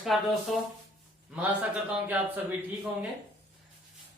नमस्कार दोस्तों, मैं आशा करता हूं कि आप सभी ठीक होंगे।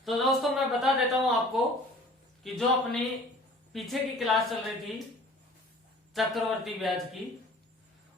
तो दोस्तों मैं बता देता हूं आपको कि जो अपनी पीछे की क्लास चल रही थी चक्रवर्ती ब्याज की,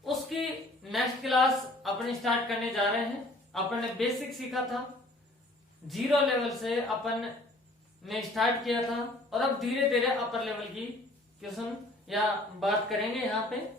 उसकी नेक्स्ट क्लास अपने स्टार्ट करने जा रहे हैं। अपन ने बेसिक सीखा था, जीरो लेवल से अपन ने स्टार्ट किया था और अब धीरे धीरे अपर लेवल की क्वेश्चन या बात करेंगे। यहाँ पे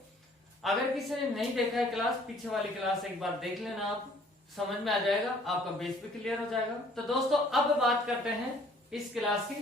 अगर किसी ने नहीं देखा है क्लास, पीछे वाली क्लास एक बार देख लेना, आप समझ में आ जाएगा, आपका बेस भी क्लियर हो जाएगा। तो दोस्तों अब बात करते हैं इस क्लास की।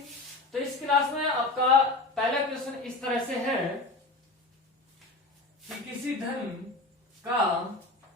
तो इस क्लास में आपका पहला क्वेश्चन इस तरह से है कि किसी धन का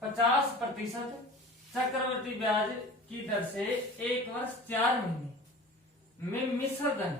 50% चक्रवर्ती ब्याज की दर से 1 वर्ष 4 महीने में मिश्र धन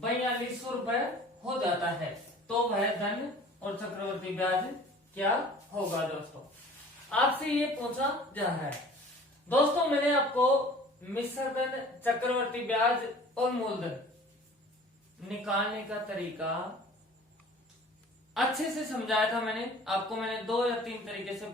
4200 रुपए हो जाता है, तो वह धन और चक्रवर्ती ब्याज क्या होगा। दोस्तों आपसे ये पूछा जा रहा है। दोस्तों मैंने आपको मिश्र धन, चक्रवर्ती ब्याज और मूलधन निकालने का तरीका अच्छे से समझाया था मैंने आपको। मैंने 2 या 3 तरीके से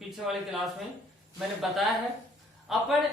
पीछे वाली क्लास में मैंने बताया है। अपन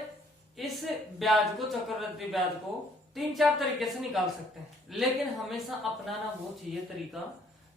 इस ब्याज को, चक्रवर्ती ब्याज को 3-4 तरीके से निकाल सकते हैं, लेकिन हमेशा अपनाना वो चाहिए तरीका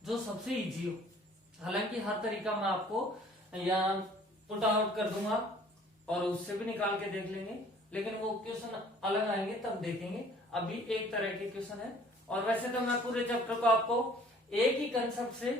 जो सबसे इजी हो। हालांकि हर तरीका मैं आपको यहाँ पुट आउट कर दूंगा और उससे भी निकाल के देख लेंगे, लेकिन वो क्वेश्चन अलग आएंगे तब देखेंगे। अभी एक तरह के क्वेश्चन है, और वैसे तो मैं पूरे चैप्टर को आपको एक ही कंसेप्ट से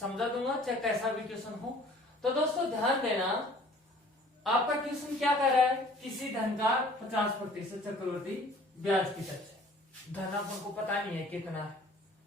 समझा दूंगा, चाहे कैसा भी क्वेश्चन हो। तो दोस्तों ध्यान देना, आपका क्वेश्चन क्या कह रहा है, किसी धन का 50% चक्रवर्ती ब्याज की दर से। धन अपन को पता नहीं है कितना है,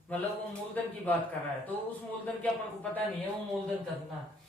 मतलब वो मूलधन की बात कर रहा है, तो उस मूलधन की अपन को पता नहीं है, वो मूलधन कितना है,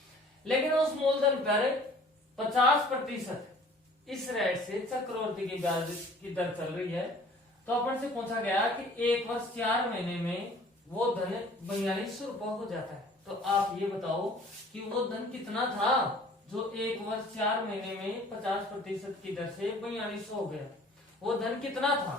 लेकिन उस मूलधन पर 50% इस रेट से चक्रवर्ती की ब्याज की दर चल रही है। तो अपन से पूछा गया कि 1 वर्ष 4 महीने में वो धन 4200 रुपए हो जाता है। तो आप ये बताओ कि वो धन कितना था जो 1 वर्ष 4 महीने में 50% की दर से 4200 हो गया। वो धन कितना था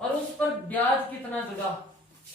और उस पर ब्याज कितना जुड़ा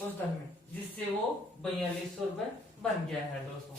उस धन में, जिससे वो 4200 रुपए बन गया है। दोस्तों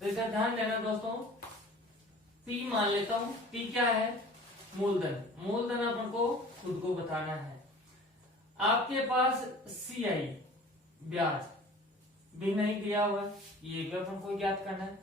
तो इसका ध्यान देना दोस्तों। पी मान लेता हूं, पी क्या है, मूलधन। मूलधन अपन को खुद को बताना है। आपके पास CI ब्याज भी नहीं दिया हुआ, ये भी अपन को ज्ञात करना है।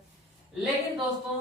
लेकिन दोस्तों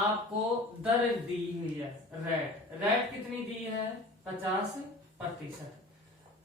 आपको दर दी हुई है, रेट कितनी दी है, 50%।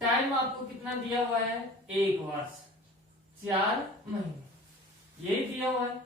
टाइम आपको कितना दिया हुआ है, 1 वर्ष 4 महीने, यही दिया हुआ है।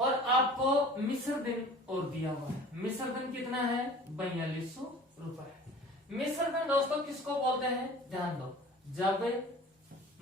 और आपको मिश्र दिन और दिया हुआ है। मिश्र दिन कितना है, 4200 रुपए। मिश्र दिन दोस्तों किसको बोलते हैं, ध्यान दो, जब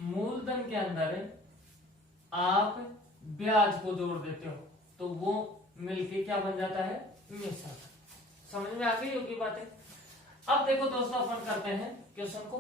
मूलधन के अंदर आप ब्याज को जोड़ देते हो तो वो मिलके क्या बन जाता है, मिश्र धन। समझ में आ गई होगी बातें। अब देखो दोस्तों अपन करते हैं क्वेश्चन को।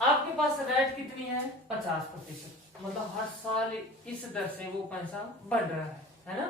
आपके पास रेट कितनी है, 50%, मतलब हर साल इस दर से वो पैसा बढ़ रहा है ना।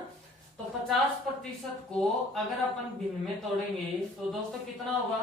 तो 50% को अगर अपन भिन्न में तोड़ेंगे तो दोस्तों कितना होगा,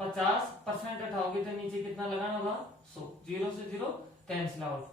50% हटाओगे तो नीचे कितना लगाना होगा, 100। 0 से 0 कैंसिल आउट,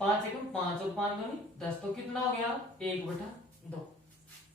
5 एकम 5 और 5 दूनी 10, तो कितना हो गया, 1/2।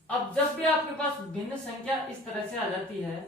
अब जब भी आपके पास भिन्न संख्या इस तरह से आ जाती है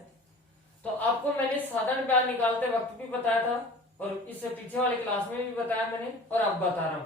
तो आपको मैंने साधारण ब्याज निकालते वक्त भी बताया था, और इससे पीछे वाली क्लास में भी बताया मैंने, और अब बता रहा हूं।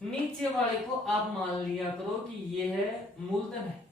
नीचे वाले को आप मान लिया करो कि ये है मूलधन है,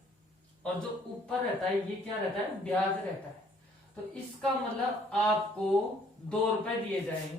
और जो ऊपर रहता है ये क्या रहता है, ब्याज रहता है। तो इसका मतलब आपको 2 रुपए दिए जाएंगे,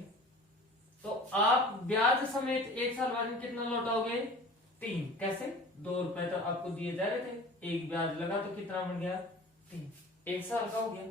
तो आप ब्याज समेत 1 साल बाद में कितना लौटाओगे, 3। कैसे, 2 रुपए तो आपको दिए जा रहे थे, एक ब्याज लगा तो कितना बन गया, 3। 1 साल का हो गया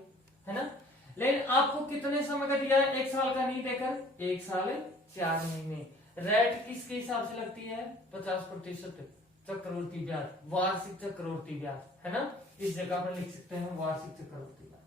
है ना। लेकिन आपको कितने समय का दिया है, 1 साल का नहीं देकर 1 साल 4 महीने। रेट किसके हिसाब से लगती है, 50% चक्रवर्ती ब्याज, वार्षिक चक्रवर्ती ब्याज है ना। इस जगह पर लिख सकते हैं वार्षिक चक्रवर्ती ब्याज,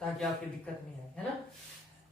ताकि आपकी दिक्कत नहीं आए, है ना।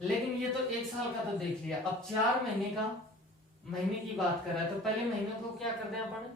लेकिन ये तो 1 साल का तो देख लिया। अब 4 महीने का, महीने की बात कर रहा है, तो पहले महीने को क्या कर दें अपन,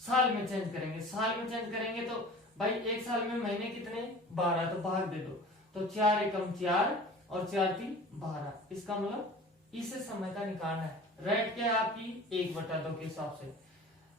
साल में चेंज करेंगे। साल में चेंज करेंगे तो भाई 1 साल में महीने कितने, 12, तो भाग दे दो, तो 4 एकम 4 और 4 3 12। इसका मतलब इस समय का निकालना है। रेट क्या है आपकी, 1/2 के हिसाब से।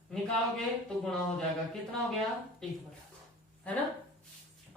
निकालोगे तो गुणा हो जाएगा, कितना हो गया 1/2, है ना।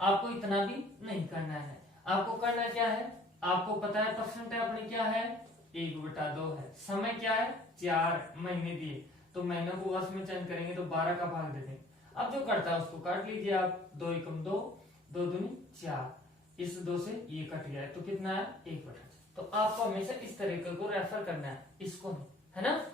आपको इतना भी नहीं करना है, आपको करना क्या है, आपको पता है परसेंटेज अपनी क्या है 1/2 है, समय क्या है 4 महीने दिए, तो महीनों को वर्ष में चेंज करेंगे तो 12 का भाग देते हैं। अब जो करता है उसको काट लीजिए आप, 2 एकम 2, 2 दूनी 4, इस 2 से ये कट गया है तो कितना है 1/4। तो आपको हमेशा इस तरीके को रेफर करना है, इसको नहीं, है ना।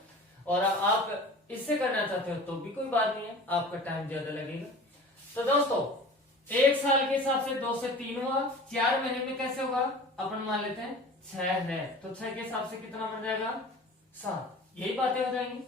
और आप इससे करना चाहते हो तो भी कोई बात नहीं है, आपका टाइम ज्यादा लगेगा। तो दोस्तों 1 साल के हिसाब से 2 से 3 हुआ, 4 महीने में कैसे होगा, अपन मान लेते हैं 6 है, तो 6 के हिसाब से कितना बन जाएगा 7, यही बातें हो जाएंगी।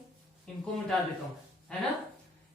इनको मिटा देता हूं, है ना,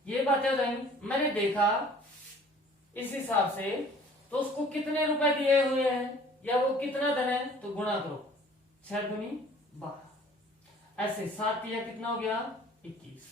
ये बातें हो जाएंगी। मैंने देखा इस हिसाब से तो उसको कितने रुपए दिए हुए हैं या वो कितना धन है, तो गुणा करो, 6 दूनी 12, ऐसे 7 या कितना हो गया 21,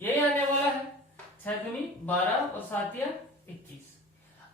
यही आने वाला है, 6 दूनी 12 और 7 या 21।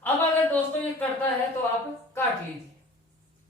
अब अगर दोस्तों ये करता है तो आप काट लीजिए,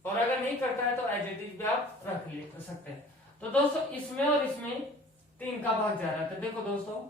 और अगर नहीं करता है तो एज इट इज भी आप रख ले सकते हैं। तो दोस्तों इसमें और इसमें 3 का भाग जा रहा है, तो देखो दोस्तों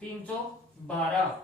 3 चौक 12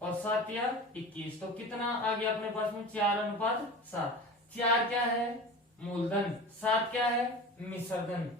और 7 या 21, तो कितना आ गया अपने पास में 4:7। 4 क्या है मूलधन, 7 क्या है मिश्रधन।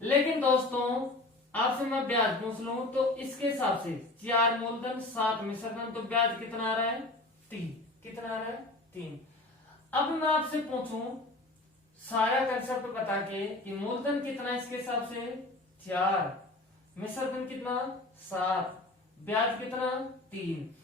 लेकिन दोस्तों आपसे मैं ब्याज पूछ लूं तो इसके हिसाब से 4 मूलधन 7 मिश्रधन, तो ब्याज कितना आ रहा है 3, कितना आ रहा है 3। अब मैं आपसे पूछूं सारा कंसेप्ट बता के कि मूलधन कितना है इसके हिसाब से 4, मिश्रधन कितना 7, ब्याज कितना 3,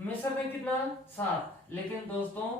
मिश्रधन कितना 7। लेकिन दोस्तों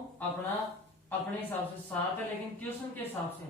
अपने हिसाब से 7 है, लेकिन ट्यूशन के हिसाब से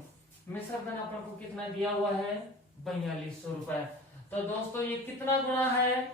मिश्रधन अपन को कितना दिया हुआ है 4200 रुपए। तो दोस्तों ये कितना गुणा है,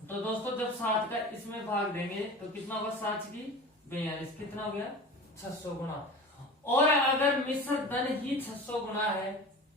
तो दोस्तों जब 7 का इसमें भाग देंगे तो कितना होगा 7 की 42, कितना हो गया 600 गुणा। और अगर मिश्रधन ही 600 गुणा है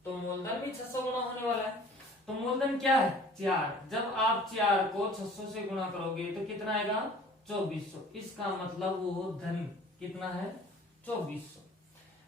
तो मूलधन भी 600 गुणा होने वाला है। तो मूलधन क्या है 4, जब आप 4 को 600 से गुणा करोगे तो कितना आएगा 2400, इसका मतलब वो धन कितना है 2400।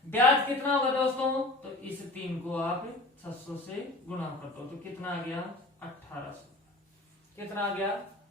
ब्याज कितना होगा दोस्तों, तो इस 3 को आप 600 से गुणा कर दो तो कितना आ गया 1800, कितना आ गया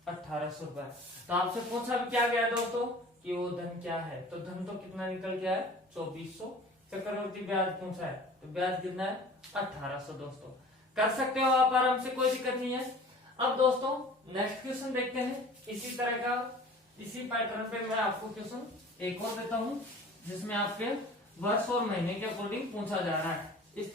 1800 रुपए। तो आपसे पूछा भी क्या गया दोस्तों कि वो धन क्या है, तो धन तो कितना निकल गया है 2400। चक्रवर्ती ब्याज पूछा है तो ब्याज कितना है 1800। दोस्तों कर सकते हो आप आराम से, कोई दिक्कत नहीं है। अब दोस्तों नेक्स्ट क्वेश्चन देखते हैं, इसी तरह का इसी पैटर्न पे मैं आपको क्वेश्चन एक और देता हूं जिसमें आपके वर्ष और महीने के अकॉर्डिंग पूछा जा रहा है। इस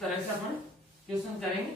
तरह से अपन क्वेश्चन करेंगे,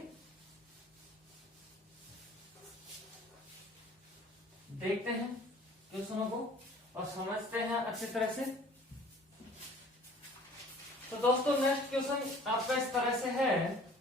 देखते हैं क्वेश्चनों को और समझते हैं अच्छी तरह से। तो दोस्तों नेक्स्ट क्वेश्चन आपका इस तरह से है,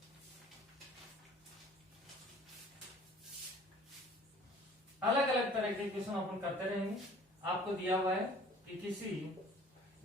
अलग अलग तरह के क्वेश्चन अपन करते रहेंगे। आपको दिया हुआ है कि किसी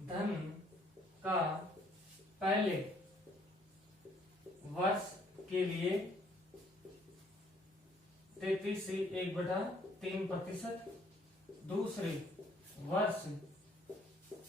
धन का पहले वर्ष के लिए 33.3%, दूसरे वर्ष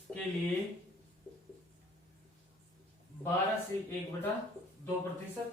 के लिए 12.1/2%,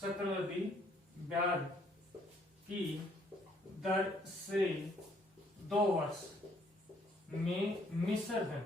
चक्रवर्ती ब्याज की दर से 2 वर्ष में मिश्रधन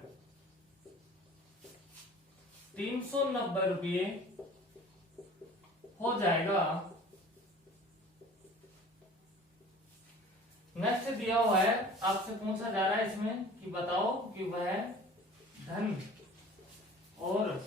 390 रुपये हो जाएगा। नेक्स्ट दिया हुआ है, आपसे पूछा जा रहा है इसमें कि बताओ कि वह धन और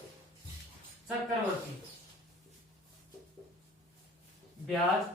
चक्रवर्ती ब्याज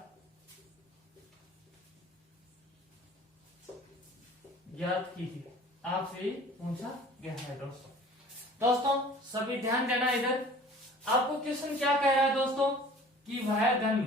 ज्ञात कीजिए, आपसे पूछा गया है। दोस्तों सभी ध्यान देना, इधर आपको क्वेश्चन क्या कह रहा है दोस्तों कि वह धन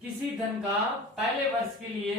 किसी धन का पहले वर्ष के लिए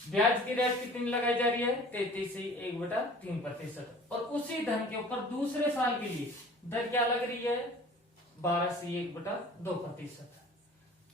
ब्याज की दर कितनी लगाई जा रही है 33.1/3%, और उसी धन के ऊपर दूसरे साल के लिए दर क्या लग रही है 12.1/2%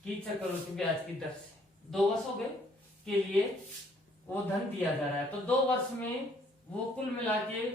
की चक्रवृद्धि ब्याज की दर से 2 वर्षों के लिए वो धन दिया जा रहा है। तो 2 वर्ष में वो कुल मिला के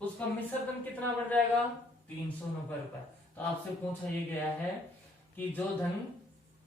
उसका मिश्रधन कितना बढ़ जाएगा 390 रुपए। तो तो आपसे पूछा ये गया है कि जो धन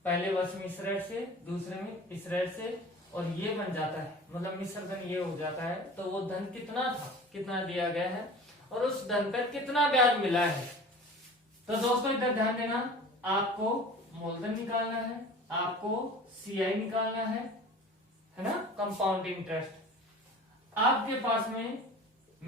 पहले वर्ष में इस रेट से, दूसरे में इस रेट से और ये बन जाता है, मतलब मिश्र धन ये हो जाता है, तो वो धन कितना था, कितना दिया गया है और उस धन पर कितना ब्याज मिला है। तो दोस्तों इधर ध्यान देना, आपको मूलधन निकालना है, आपको सीआई निकालना है ना, कंपाउंड इंटरेस्ट। आपके पास में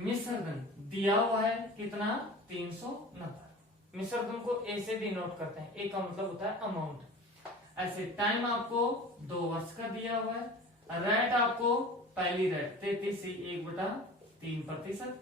मिश्र धन दिया हुआ है कितना, 390। मिश्र धन को ऐसे डिनोट करते हैं, ए का मतलब होता है अमाउंट। ऐसे टाइम आपको 2 वर्ष का दिया हुआ है, रेट आपको पहली रेट 33 से 1/3%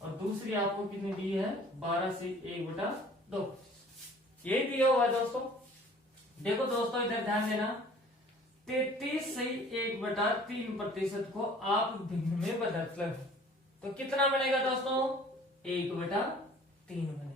और दूसरी आपको कितनी दी है, 12 से 1/2। ये दिया हुआ है दोस्तों। देखो दोस्तों इधर ध्यान देना, 33 से 1/3% को आप भिन्न में बदल तो कितना बनेगा दोस्तों, 1/3 बनेगा।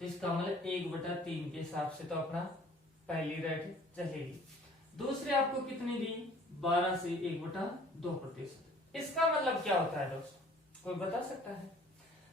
तो इसका मतलब 1/3 के हिसाब से तो अपना पहली रेट चलेगी। दूसरी आपको कितनी दी, 12 से 1/2%। इसका मतलब क्या होता है दोस्तों, कोई बता सकता है?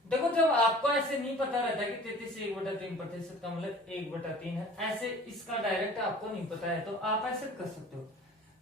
देखो जब आपको ऐसे नहीं पता रहता कि 33 से 1/3% का मतलब 1/3 है, ऐसे इसका डायरेक्ट आपको नहीं पता है, तो आप ऐसे कर सकते हो,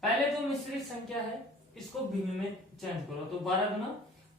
पहले जो मिश्रित संख्या है इसको भिन्न में चेंज करो। तो 12 गुना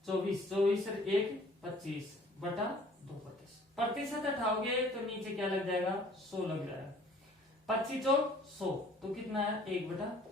24, 24 से 1 25/2%। प्रतिशत हटाओगे तो नीचे क्या लग जाएगा, 100 लग जाएगा। 25 चौक 100, तो कितना है, 1/8।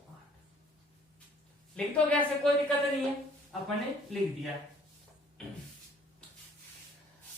लिख दो, कैसे कोई दिक्कत नहीं है, अपन ने लिख दिया है।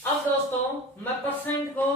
अब दोस्तों मैं परसेंट को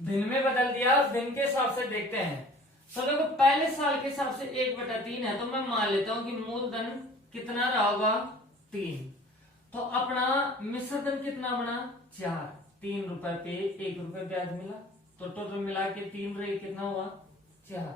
भिन्न में बदल दिया, भिन्न के हिसाब से देखते हैं। तो देखो पहले साल के हिसाब से 1/3 है, तो मैं मान लेता हूं कि मूलधन कितना रहा होगा, 3। तो अपना मिश्र धन कितना बना, 4। 3 रुपए पे 1 रुपए ब्याज मिला, तो टोटल मिला के 3 रहे, कितना हुआ, 4।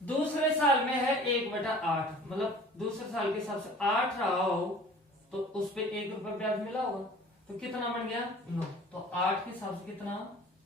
दूसरे साल में है 1/8, मतलब दूसरे साल के हिसाब से 8 रहा हो तो उस पे 1 रुपए ब्याज मिला होगा, तो कितना बन गया, 9। तो 8 के हिसाब से कितना,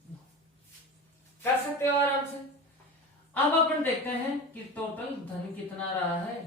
9 कर सकते हो आराम से। अब अपन देखते हैं कि टोटल धन कितना रहा है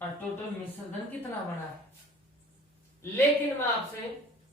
और टोटल मिश्र धन कितना बना है। लेकिन मैं आपसे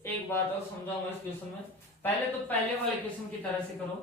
एक बात और समझाऊंगा इस क्वेश्चन में। पहले तो पहले वाले क्वेश्चन की तरह से करो,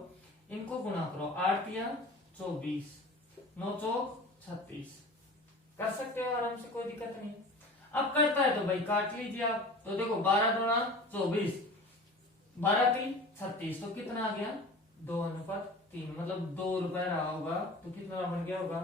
इनको गुना करो, 8 या 24, 9 चौक 36, कर सकते हो आराम से, कोई दिक्कत नहीं। अब करता है तो भाई काट लीजिए आप। तो देखो 12 दूना 24, 12 3 36, तो कितना आ गया, 2:3, मतलब 2 रुपए रहा होगा तो कितना बन गया होगा,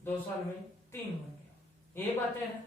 2 साल में 3 बन गया। ये बातें हैं।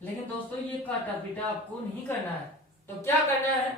लेकिन दोस्तों ये काटा पीटा आपको नहीं करना है, तो क्या करना है,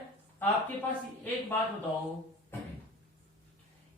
आपके पास एक बात बताओ,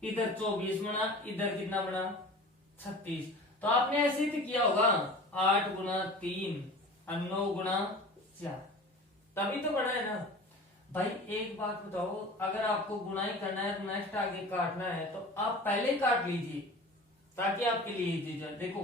इधर 24 बना, इधर कितना बना, 36। तो आपने ऐसे ही किया होगा, 8 गुना 3 और 9 गुना 4, तभी तो बना है ना भाई। एक बात बताओ, अगर आपको गुनाई करना है तो नेक्स्ट आगे काटना है तो आप पहले ही काट लीजिए ताकि आपके लिए इजी जाए। देखो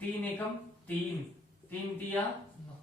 3 एकम 3, 3 तिया 9,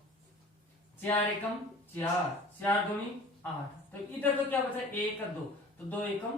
4 एकम 4, 4 दूनी 8, तो इधर तो क्या बचा, 1 और 2, तो 2 एकम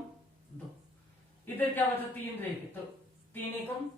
2, इधर क्या बचा, 3 रह गए, तो 3 एकम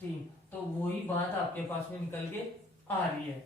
3, तो वही बात आपके पास में निकल के आ रही है।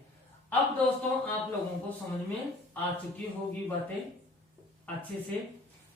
अब दोस्तों आप लोगों को समझ में आ चुकी होगी बातें अच्छे से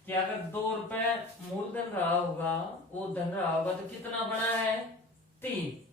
कि अगर 2 रुपए मूलधन रहा होगा, वो धन रहा होगा, तो कितना बना है, 3।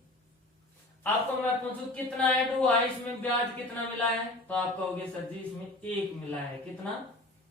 आपको मैं पूछूं कितना ऐड हुआ है, इसमें ब्याज कितना मिला है, तो आप कहोगे सर जी इसमें 1 मिला है, कितना,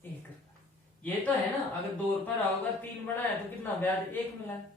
1 रुपया। ये तो है ना, अगर 2 रुपए रहा होगा, 3 बना है तो कितना ब्याज, 1 मिला है।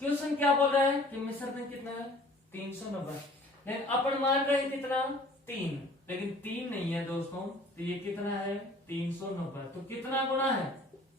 क्वेश्चन क्या बोल रहा है कि मिश्र धन कितना है, 390। लेकिन अपन मान रहे हैं कितना, 3, लेकिन 3 नहीं है दोस्तों, तो ये कितना है, 390, तो कितना गुना है,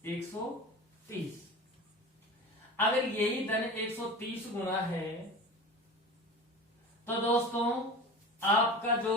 130। अगर यही धन 130 गुना है तो दोस्तों आपका जो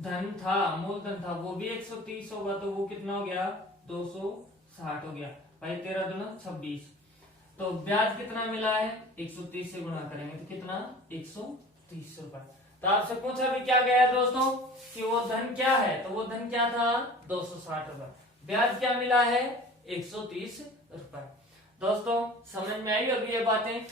धन था, मूलधन था, वो भी 130 होगा, तो वो कितना हो गया, 260 हो गया भाई। 13 दूना 26, तो ब्याज कितना मिला है, 130 से गुणा करेंगे तो कितना, 130 रुपए। तो आपसे पूछा भी क्या गया दोस्तों कि वो धन क्या है, तो वो धन क्या था, 260 रुपए। ब्याज क्या मिला है, 130 रुपए। दोस्तों समझ में आई होगी ये बातें।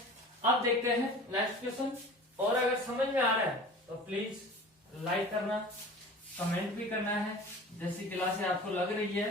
अब देखते हैं नेक्स्ट क्वेश्चन, और अगर समझ में आ रहा है तो प्लीज लाइक करना, कमेंट भी करना है जैसी क्लासें आपको लग रही है,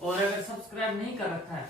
और अगर सब्सक्राइब नहीं कर रखा है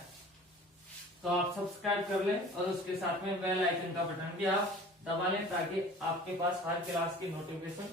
तो आप सब्सक्राइब कर लें और उसके साथ में बेल आइकन का बटन भी आप दबा लें ताकि आपके पास हर क्लास की नोटिफिकेशन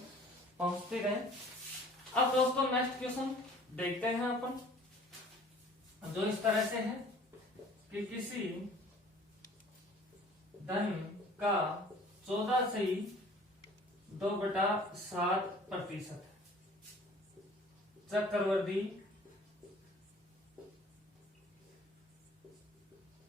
पहुंचती रहे। अब दोस्तों नेक्स्ट क्वेश्चन देखते हैं अपन, जो इस तरह से है कि किसी धन का 14/2/7% चक्रवृद्धि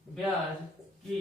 ब्याज की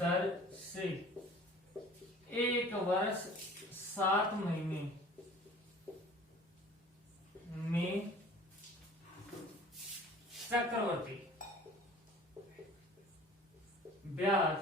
दर से 1 वर्ष 7 महीने में चक्रवृद्धि ब्याज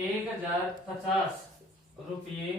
1050 रुपये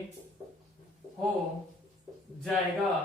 हो जाएगा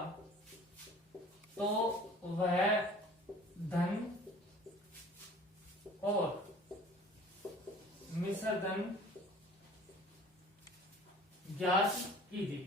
तो वह धन और मिश्र धन ज्ञात कीजिए।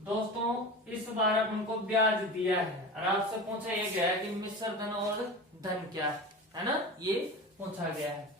दोस्तों इस बार अपन को ब्याज दिया है और आपसे पूछा यह गया है कि मिश्र धन और धन क्या है ना, ये पूछा गया है।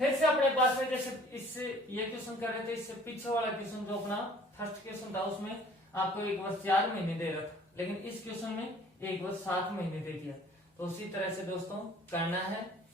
फिर से अपने पास में जैसे इससे ये क्वेश्चन कर रहे थे, इससे पीछे वाला क्वेश्चन जो अपना फर्स्ट क्वेश्चन था उसमें आपको 1 वर्ष 4 महीने दे रहा था, लेकिन इस क्वेश्चन में 1 वर्ष 7 महीने दे दिया। तो उसी तरह से दोस्तों करना है।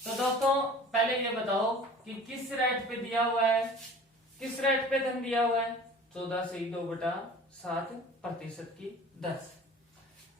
तो दोस्तों पहले ये बताओ कि किस रेट पे दिया हुआ है, किस रेट पे धन दिया हुआ है, 14/2/7% की दर से।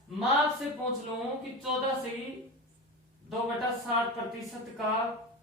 मैं आपसे पूछ लूं कि 14/2/7% का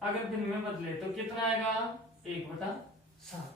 अगर दिन में बदले तो कितना आएगा, 1/7।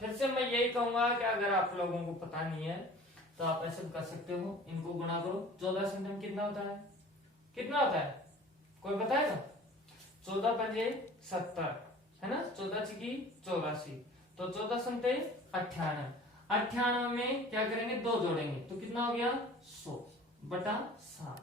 फिर से मैं यही कहूंगा कि अगर आप लोगों को पता नहीं है तो आप ऐसे कर सकते हो, इनको गुणा करो। 14 से धन कितना होता है, कितना होता है, कोई बताएगा? 14 पंजे 70 है ना, 14 छिकी 84, तो 14 संते 98। 98 में क्या करेंगे, 2 जोड़ेंगे तो कितना हो गया, 100/7।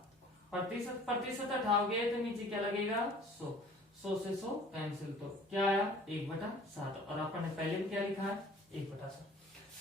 प्रतिशत हटाओगे तो नीचे क्या लगेगा, 100। 100 से 100 कैंसिल, तो क्या आया, 1/7। और अपन ने पहले भी क्या लिखा है, 1/7।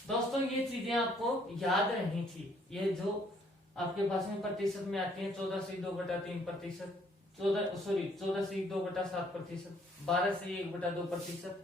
दोस्तों ये चीजें आपको याद रहनी चाहिए। ये जो आपके पास में प्रतिशत में आती है, 14 से 2/3%, 14 से 2/7%, 12 से 1/2%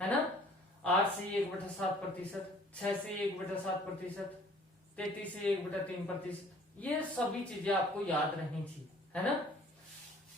है ना, 8 से 1/7%, 6 से 1/7%, 33 से 1/3%। ये सभी चीजें आपको याद रहनी चाहिए, है ना,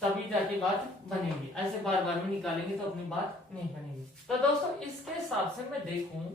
तभी जाके बात बनेगी। ऐसे बार बार में निकालेंगे तो अपनी बात नहीं बनेगी। तो दोस्तों इसके हिसाब से मैं देखूं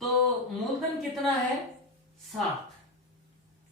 तो मूलधन कितना है, 7,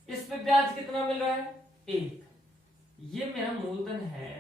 इस पे ब्याज कितना मिल रहा है, 1। ये मेरा मूलधन है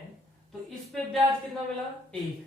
तो इस पे ब्याज कितना मिला, 1।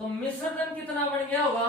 तो मिश्र धन कितना बन गया होगा,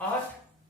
8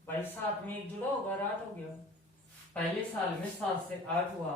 भाई, 7 में 1 जुड़ा होगा, 8 हो गया। पहले साल में 7 से 8 हुआ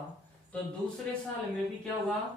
तो दूसरे साल में भी क्या होगा,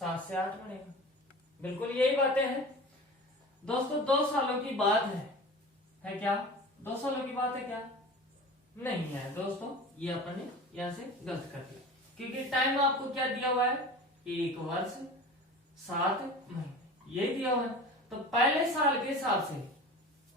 7 से 8 बनेगा। बिल्कुल यही बातें हैं दोस्तों। 2 सालों की बात है क्या, 2 सालों की बात है क्या, नहीं है दोस्तों, ये अपन ने यहां से गलत कर दिया, क्योंकि टाइम आपको क्या दिया हुआ है, 1 वर्ष 7 महीने ये दिया हुआ है। तो पहले साल के हिसाब से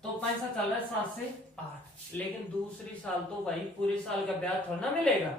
तो पैसा चल रहा है 7 से 8, लेकिन दूसरी साल तो भाई पूरे साल का ब्याज थोड़ा ना मिलेगा।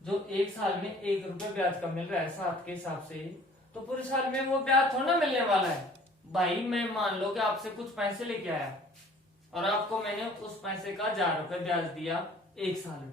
जो एक साल में 1 रुपए ब्याज का मिल रहा है 7 के हिसाब से, तो पूरे साल में वो ब्याज थोड़ा ना मिलने वाला है। भाई मैं मान लो कि आपसे कुछ पैसे लेके आया और आपको मैंने उस पैसे का 1000 रुपए ब्याज दिया 1 साल में,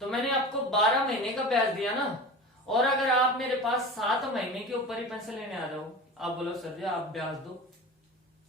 तो मैंने आपको 12 महीने का ब्याज दिया ना। और अगर आप मेरे पास 7 महीने के ऊपर ही पैसे लेने आ जाओ, आप बोलो सर जी आप ब्याज दो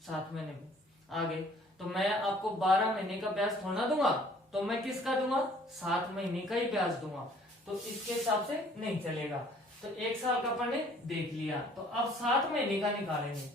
7 महीने में आगे, तो मैं आपको 12 महीने का ब्याज थोड़ा दूंगा, तो मैं किसका दूंगा, 7 महीने का ही ब्याज दूंगा। तो इसके हिसाब से नहीं चलेगा। तो 1 साल का अपन ने देख लिया, तो अब 7 महीने का निकालेंगे।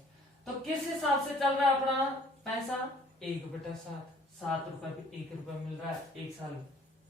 तो किस हिसाब से चल रहा है अपना पैसा, 1/7, 7 रुपए पे 1 रुपए मिल रहा है 1 साल में,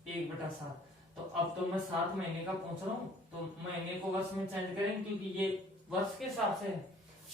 1/7। तो अब तो मैं 7 महीने का पूछ रहा हूँ, तो महीने को वर्ष में चेंज करेंगे क्योंकि ये वर्ष के हिसाब से है।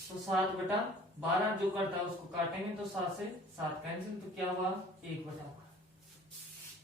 तो 7/12 जो करता है उसको काटेंगे तो 7 से 7 कैंसिल, तो क्या हुआ, 1/12।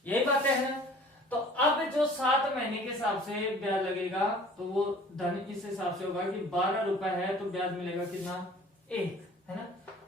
यही बातें हैं। तो अब जो 7 महीने के हिसाब से ब्याज लगेगा तो वो धन इस हिसाब से होगा कि 12 रुपए है तो ब्याज मिलेगा कितना, 1 है ना।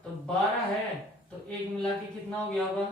तो 12 है तो 1 मिला के कितना हो गया होगा,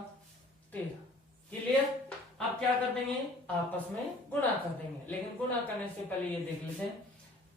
13। क्लियर। अब क्या कर देंगे, आपस में गुणा कर देंगे, लेकिन गुणा करने से पहले ये देख लेते हैं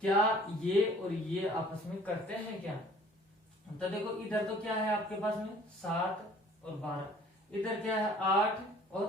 क्या ये और ये आपस में करते हैं क्या? तो देखो इधर तो क्या है आपके पास में 7 और 12, इधर क्या है 8 और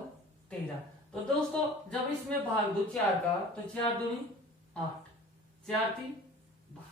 13। तो दोस्तों जब इसमें भाग दो 4 का तो 4 दूनी 8, 4 3 12,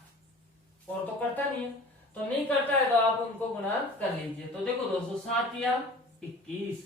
और तो करता नहीं है। तो नहीं करता है तो आप उनको गुणा कर लीजिए। तो देखो दोस्तों 7 या 21,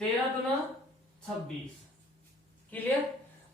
13 दूना 26। क्लियर?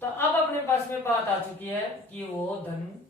तो अब अपने पास में बात आ चुकी है कि वो धन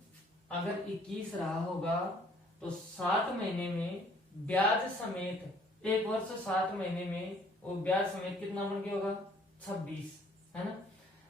अगर 21 रहा होगा तो 7 महीने में ब्याज समेत, 1 वर्ष 7 महीने में वो ब्याज समेत कितना बन गया होगा? 26, है ना।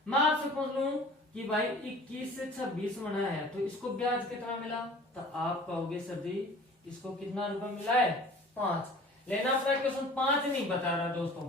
मैं आपसे पूछ लूं कि भाई 21 से 26 बना है तो इसको ब्याज कितना मिला? तो आप कहोगे सर जी इसको कितना रुपए मिला है? 5। लेना अपना क्वेश्चन 5 नहीं बता रहा दोस्तों,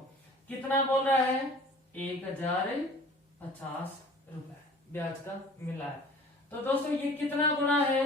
कितना बोल रहा है? 1050 रुपए ब्याज का मिला है। तो दोस्तों ये कितना गुना है?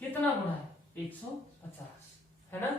कितना गुना है? 150, है ना।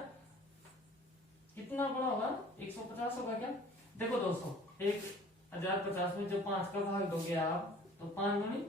कितना गुना होगा? 150 होगा क्या? देखो दोस्तों 1050 में जो 5 का भाग दोगे आप तो 5 दूनी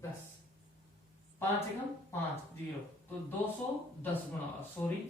10, 5 एकम 5 0, तो 210 गुना। सॉरी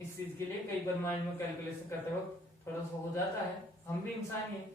इस चीज के लिए कई बार माइंड में कैलकुलेशन करते वक्त थोड़ा सा हो जाता है, हम भी इंसान ही हैं।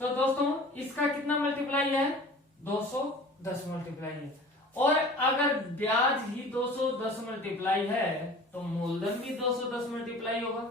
तो दोस्तों इसका कितना मल्टीप्लाई है? 210 मल्टीप्लाई है। और अगर ब्याज ही 210 मल्टीप्लाई है तो मूलधन भी 210 मल्टीप्लाई होगा।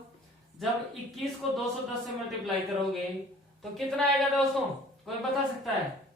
जब 21 को 210 से मल्टीप्लाई करोगे तो कितना आएगा दोस्तों? कोई बता सकता है?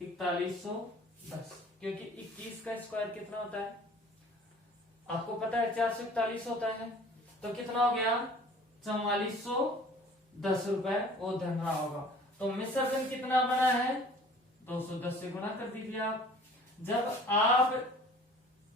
4110, क्योंकि 21 का स्क्वायर कितना होता है आपको पता है? 441 होता है। तो कितना हो गया? 4410 रुपए वो धन रहा होगा। तो मिश्र धन कितना बना है? 210 से गुणा कर दीजिए आप। जब आप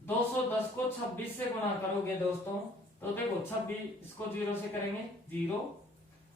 210 को 26 से गुणा करोगे दोस्तों तो देखो 26 इसको 0 से करेंगे 0,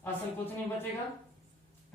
असल कुछ नहीं बचेगा।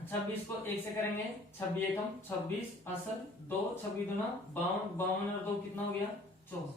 26 को 1 से करेंगे 26 एकम 26, असल 2, 26 दूना 52, 52 और 2 कितना हो गया? 24।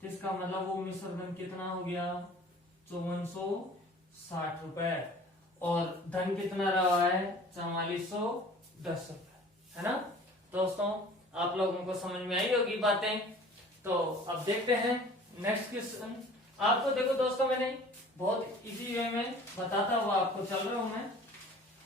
तो इसका मतलब वो मिश्र धन कितना हो गया? 5460 रुपए। और धन कितना रहा है? 4410 रुपए, है ना। दोस्तों आप लोगों को समझ में आई होगी बातें। तो अब देखते हैं नेक्स्ट क्वेश्चन। आपको देखो दोस्तों मैंने बहुत इजी वे में बताता हुआ आपको चल रहा हूं मैं,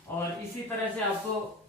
और इसी तरह से आपको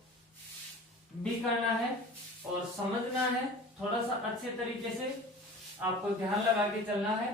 भी करना है और समझना है। थोड़ा सा अच्छे तरीके से आपको ध्यान लगा के चलना है,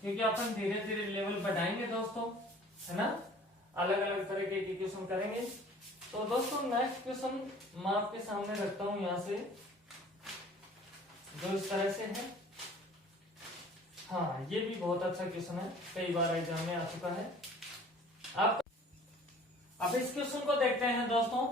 क्योंकि अपन धीरे धीरे लेवल बढ़ाएंगे दोस्तों, है ना। अलग अलग तरह के क्वेश्चन करेंगे। तो दोस्तों नेक्स्ट क्वेश्चन मैं आपके सामने रखता हूं यहां से, जो इस तरह से है। हाँ ये भी बहुत अच्छा क्वेश्चन है, कई बार एग्जाम में आ चुका है। आप अब इस क्वेश्चन को देखते हैं दोस्तों।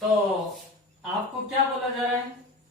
तो आपको क्या बोला जा रहा है?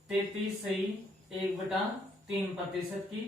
33 सही 1/3% की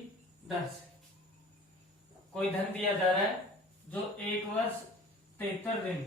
दर से कोई धन दिया जा रहा है जो 1 वर्ष 73 दिन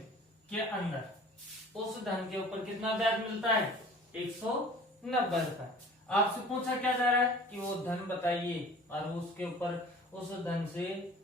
के अंदर उस धन के ऊपर कितना ब्याज मिलता है? 190 रुपए। आपसे पूछा क्या जा रहा है कि वो धन बताइए, और उसके ऊपर उस धन से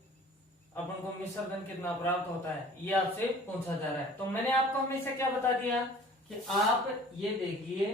अपन को मिश्र धन कितना प्राप्त होता है, ये आपसे पूछा जा रहा है। तो मैंने आपको हमेशा क्या बता दिया कि आप ये देखिए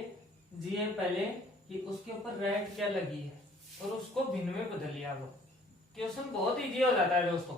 जी पहले कि उसके ऊपर रेट क्या लगी है और उसको भिन्न में बदलिए। आप क्वेश्चन बहुत इजी हो जाता है दोस्तों।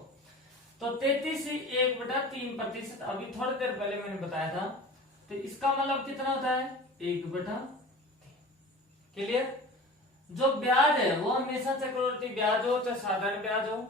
तो 33 से 1/3%, अभी थोड़ी देर पहले मैंने बताया था। तो इसका मतलब कितना होता है? 1/3। क्लियर? जो ब्याज है वो हमेशा चक्रवर्ती ब्याज हो चाहे साधारण ब्याज हो,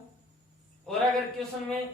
और अगर क्वेश्चन में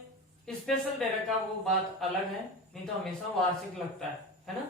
स्पेशल दे रखा वो बात अलग है, नहीं तो हमेशा वार्षिक लगता है ना।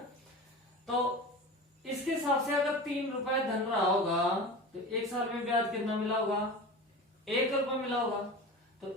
तो इसके हिसाब से अगर 3 रुपए धन रहा होगा तो 1 साल में ब्याज कितना मिला होगा? 1 रुपए मिला होगा। तो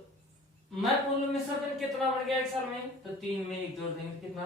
मैं बोलूं मिश्र धन कितना बढ़ गया 1 साल में? तो 3 में 1 जोड़ देंगे कितना?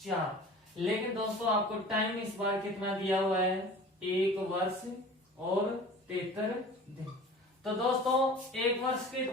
4। लेकिन दोस्तों आपको टाइम इस बार कितना दिया हुआ है? 1 वर्ष और 73 दिन। तो दोस्तों 1 वर्ष के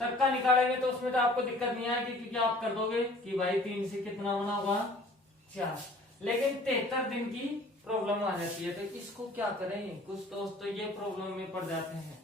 तक का निकालेंगे तो उसमें तो आपको दिक्कत नहीं आएगी, क्योंकि आप कर दोगे कि भाई 3 से कितना बना होगा? 4। लेकिन 73 दिन की प्रॉब्लम आ जाती है। तो इसको क्या करें? कुछ दोस्त तो ये प्रॉब्लम में पड़ जाते हैं,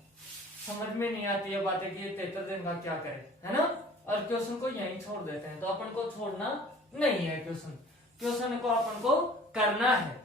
समझ में नहीं आती है बातें कि 73 दिन का क्या करें, है ना। और क्वेश्चन को यहीं छोड़ देते हैं। तो अपन को छोड़ना नहीं है क्वेश्चन को अपन को करना है।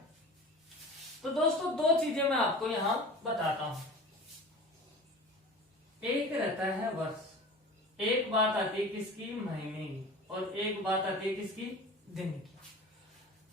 तो दोस्तों दो चीजें मैं आपको यहां बताता हूं। एक रहता है वर्ष, एक बात आती है किसकी, महीने की, और एक बात आती है किसकी, दिन की।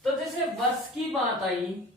तो जैसे वर्ष की बात आई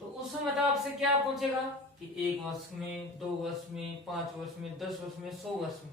तो उस समय तो आपसे क्या पूछेगा कि 1 वर्ष में, 2 वर्ष में, 5 वर्ष में, 10 वर्ष में, 100 वर्ष में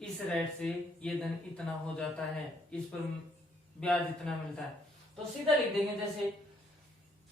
इस रेट से ये धन इतना हो जाता है, इस पर ब्याज इतना मिलता है। तो सीधा लिख देंगे, जैसे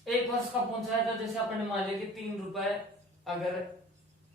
1 वर्ष का पूछा है तो जैसे अपन मान लिया कि 3 रुपए अगर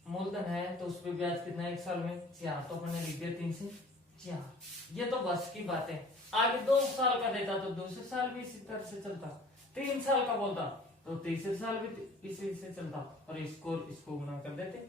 मूलधन है तो उस पर ब्याज कितना है 1 साल में 4, तो अपन ने लिख दिया 3 से 4। ये तो वर्ष की बात है। आगे 2 साल का देता तो दूसरे साल भी इसी तरह से चलता, 3 साल का बोलता तो तीसरे साल भी इसी से चलता, और इसको गुणा कर देते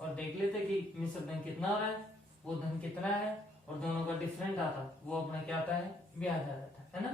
और देख लेते कि मिश्र धन कितना हो रहा है, वो धन कितना है, और दोनों का डिफरेंट आता, वो अपना क्या आता है, ब्याज आ जाता है ना।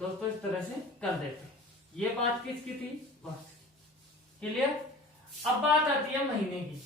दोस्तों इस तरह से कर देते। ये बात किसकी थी, वर्ष की। क्लियर। अब बात आती है महीने की।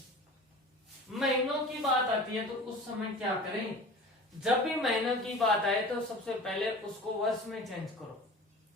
महीनों की बात आती है तो उस समय क्या करें, जब भी महीनों की बात आए तो सबसे पहले उसको वर्ष में चेंज करो।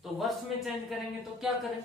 तो वर्ष में चेंज करेंगे तो क्या करें,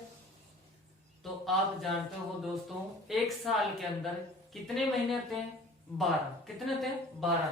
तो आप जानते हो दोस्तों 1 साल के अंदर कितने महीने होते हैं, 12। कितने होते हैं, 12।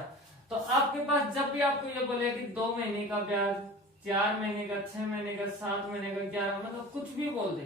तो आपके पास जब भी आपको ये बोले कि 2 महीने का ब्याज, 4 महीने का, 6 महीने का, 7 महीने का, 11, मतलब कुछ भी बोल दे,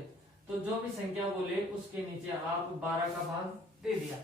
तो जो भी संख्या बोले उसके नीचे आप 12 का भाग दे दिया,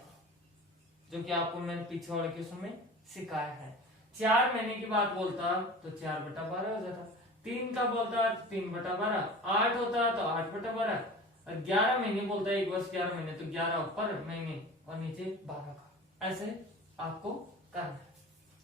जो कि आपको मैंने पीछे वाले क्वेश्चन में सिखाया है। 4 महीने की बात बोलता तो 4/12 हो जाता, 3 का बोलता 3/12, 8 होता तो 8/12, और 11 महीने बोलता है 1 वर्ष 11 महीने तो 11 ऊपर महीने और नीचे 12 का। ऐसे आपको करना है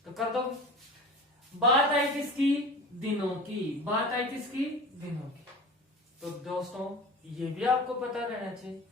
तो कर दो। बात आई किसकी, दिनों की। बात आई किसकी, दिनों की। तो दोस्तों ये भी आपको पता रहना चाहिए।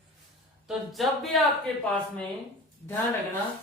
तो जब भी आपके पास में, ध्यान रखना,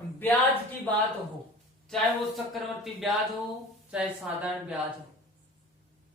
ब्याज की बात हो, चाहे वो चक्रवर्ती ब्याज हो चाहे साधारण ब्याज हो,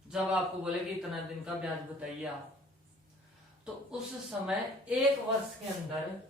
जब आपको बोले कि इतना दिन का ब्याज बताइए आप, तो उस समय 1 वर्ष के अंदर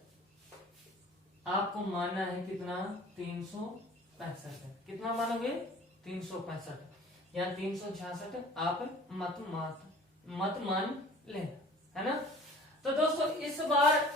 आपको मानना है कितना, 365 है। कितना मानोगे, 365, या 366 आप मत मान लेना, है ना। तो दोस्तों इस बार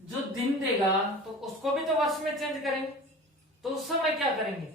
जो दिन देगा तो उसको भी तो वर्ष में चेंज करेंगे, तो उस समय क्या करेंगे,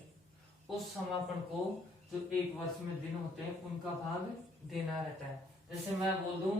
उस समय अपन को जो 1 वर्ष में दिन होते हैं उनका भाग देना रहता है। जैसे मैं बोल दूं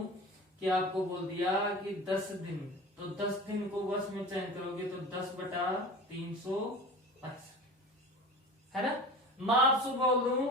कि आपको बोल दिया कि 10 दिन, तो 10 दिन को वर्ष में चेंज करोगे तो 10/365 है ना। मैं आपसे बोल दूं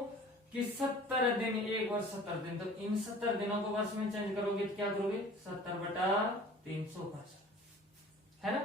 कि 70 दिन, 1 वर्ष 70 दिन, तो इन 70 दिनों को वर्ष में चेंज करोगे तो क्या करोगे, 70/365 है ना।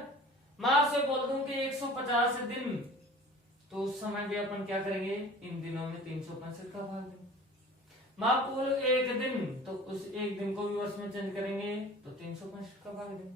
मैं आपसे बोल दूं कि 150 दिन, तो उस समय भी अपन क्या करेंगे, इन दिनों में 365 का भाग देंगे। मैं आपको बोलूं 1 दिन, तो उस 1 दिन को भी वर्ष में चेंज करेंगे तो 365 का भाग देंगे।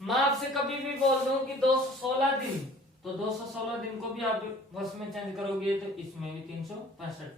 मैं आपसे कभी भी बोल दूं कि 216 दिन, तो 216 दिन को भी आप वर्ष में चेंज करोगे तो इसमें भी 365,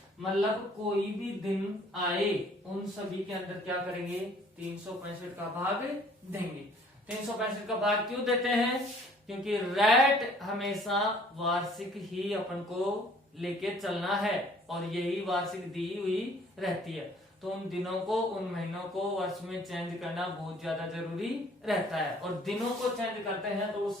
मतलब कोई भी दिन आए उन सभी के अंदर क्या करेंगे, 365 का भाग देंगे। 365 का भाग क्यों देते हैं, क्योंकि रेट हमेशा वार्षिक ही अपन को लेके चलना है और यही वार्षिक दी हुई रहती है। तो उन दिनों को, उन महीनों को वर्ष में चेंज करना बहुत ज्यादा जरूरी रहता है। और दिनों को चेंज करते हैं तो उस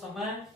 समय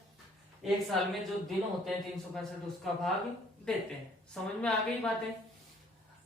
1 साल में जो दिन होते हैं 365 उसका भाग देते हैं। समझ में आ गई बातें।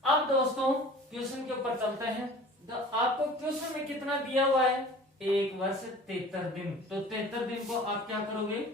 अब दोस्तों क्वेश्चन के ऊपर चलते हैं। तो आपको क्वेश्चन में कितना दिया हुआ है, 1 वर्ष 73 दिन। तो 73 दिन को आप क्या करोगे,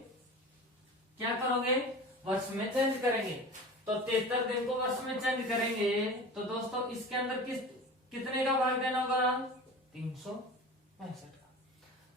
वर्ष में चेंज करेंगे। तो 73 दिन को वर्ष में चेंज करेंगे तो दोस्तों इसके अंदर कितने का भाग देना होगा, 365 का।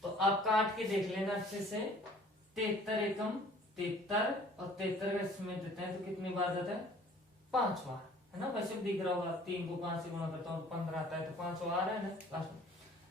तो आप काट के देख लेना अच्छे से, 73 एकम 73 और 73 इसमें देते हैं तो कितनी बार जाता है, 5 बार, है ना। वैसे दिख रहा होगा, 3 को 5 से गुणा करता हूँ 15 आता है, तो 5 बार है ना लास्ट में।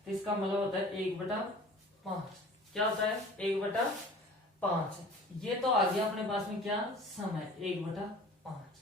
तो इसका मतलब होता है 1/5। क्या होता है, 1/5। ये तो आ गया अपने पास में क्या, समय 1/5,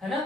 है ना।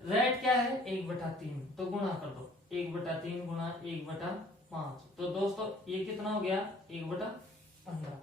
रेट क्या है, 1/3, तो गुणा कर दो, 1/3 गुणा 1/5। तो दोस्तों ये कितना हो गया, 1/15।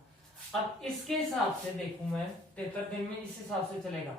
अब इसके हिसाब से देखूं मैं, 73 दिन में इस हिसाब से चलेगा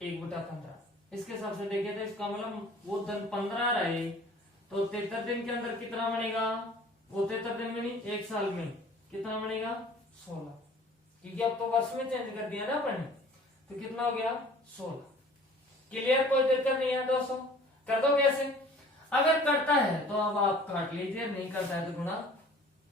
1/15, इसके हिसाब से देखे तो इसका मतलब वो धन 15 रहे तो 73 दिन के अंदर कितना बनेगा, वो 73 दिन में नहीं, एक साल में कितना बनेगा 16, क्योंकि अब तो वर्ष में चेंज कर दिया ना अपन, तो कितना हो गया 16। क्लियर, कोई दिक्कत नहीं है दोस्तों, कर दो कैसे, अगर करता है तो अब आप काट लीजिए, नहीं करता है तो गुणा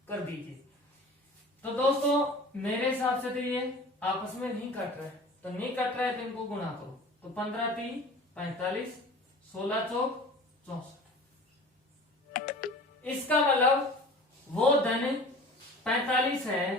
कर दीजिए। तो दोस्तों मेरे हिसाब से तो ये आपस में नहीं कट रहा है, तो नहीं कट रहा है तो इनको गुणा करो, तो 15 3 45, 16 चौक 64। इसका मतलब वो धन 45 है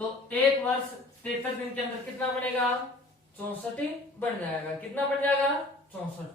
तो एक वर्ष 73 दिन के अंदर कितना बनेगा 64 बन जाएगा, कितना बन जाएगा 64।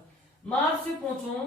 मैं आपसे पूछूं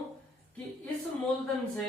कि इस मूलधन से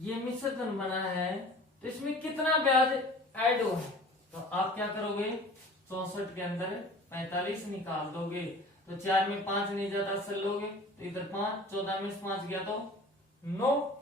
ये मिश्र धन बना है तो इसमें कितना ब्याज ऐड हुआ है, तो आप क्या करोगे 64 के अंदर 45 निकाल दोगे, तो 4 में 5 नहीं जाता, अस्सल लोगे तो इधर 5, 14 में 5 गया तो 9,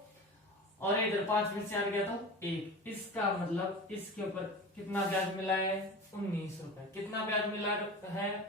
और इधर 5 में 4 गया तो 1। इसका मतलब इसके ऊपर कितना ब्याज मिला है 19 रुपए, कितना ब्याज मिला है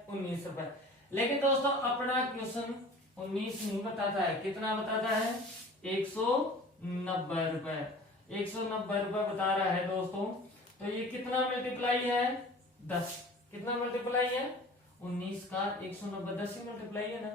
19 रुपए। लेकिन दोस्तों अपना क्वेश्चन 19 नहीं बताता है, कितना बताता है 190 रुपए, 190 रुपए बता रहा है दोस्तों। तो ये कितना मल्टीप्लाई है 10, कितना मल्टीप्लाई है 19 का 190, 10 ही मल्टीप्लाई है ना।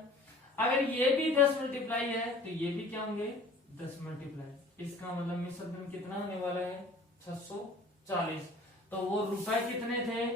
अगर ये भी 10 मल्टीप्लाई है तो ये भी क्या होंगे 10 मल्टीप्लाई। इसका मतलब मिश्र धन कितना होने वाला है 640। तो वो रुपए कितने थे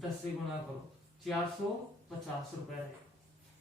10 से गुणा करो, 450 रुपए रहे।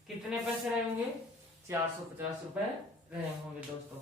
कितने पैसे रहे होंगे 450 रुपए रहे होंगे दोस्तों।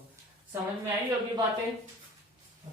समझ में आई होगी बातें।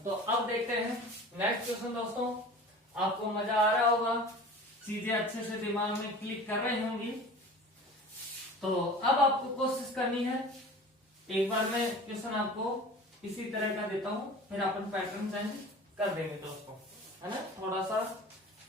तो अब देखते हैं नेक्स्ट क्वेश्चन दोस्तों। आपको मजा आ रहा होगा, चीजें अच्छे से दिमाग में क्लिक कर रही होंगी। तो अब आपको कोशिश करनी है, एक बार मैं क्वेश्चन आपको इसी तरह का देता हूं, फिर अपन पैटर्न चेंज कर देंगे दोस्तों, है ना। थोड़ा सा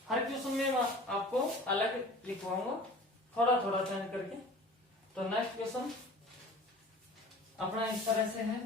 हर क्वेश्चन में मैं आपको अलग लिखवाऊंगा, थोड़ा थोड़ा चेंज करके। तो नेक्स्ट क्वेश्चन अपना इस तरह से है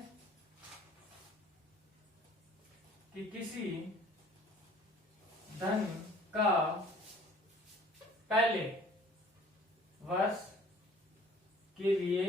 कि किसी धन का पहले वर्ष के लिए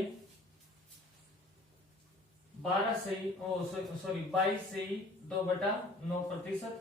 22 से 2/9%,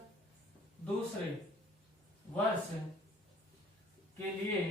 दूसरे वर्ष के लिए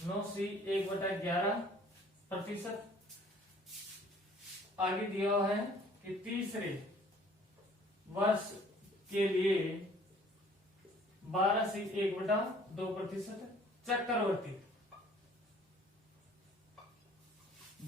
9 से 1/11%, आगे दिया हुआ है कि तीसरे वर्ष के लिए 12 से 1/2% चक्रवर्ती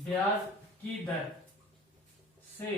ब्याज की दर से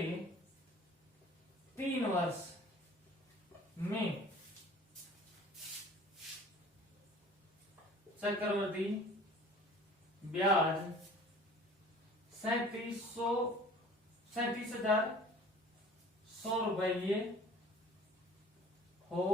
3 वर्ष में चक्रवर्ती ब्याज 37,100 रुपये हो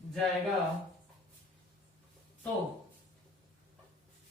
जाएगा तो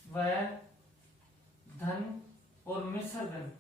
वह धन और मिश्र धन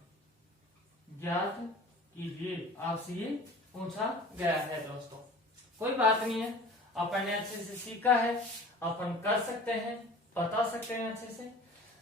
ज्ञात कीजिए। आपसे ये पूछा गया है दोस्तों। कोई बात नहीं है, अपन ने अच्छे से सीखा है, अपन कर सकते हैं, बता सकते हैं अच्छे से।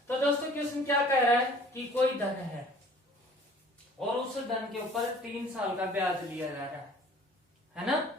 तो दोस्तों क्वेश्चन क्या कह रहा है कि कोई धन है और उस धन के ऊपर 3 साल का ब्याज लिया जा रहा है ना।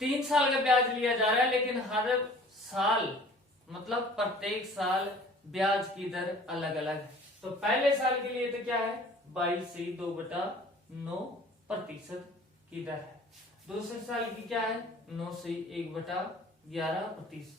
3 साल का ब्याज लिया जा रहा है, लेकिन हर साल मतलब प्रत्येक साल ब्याज की दर अलग अलग है। तो पहले साल के लिए तो क्या है 22 से 2/9% की दर है। दूसरे साल की क्या है 9 से 1/11%।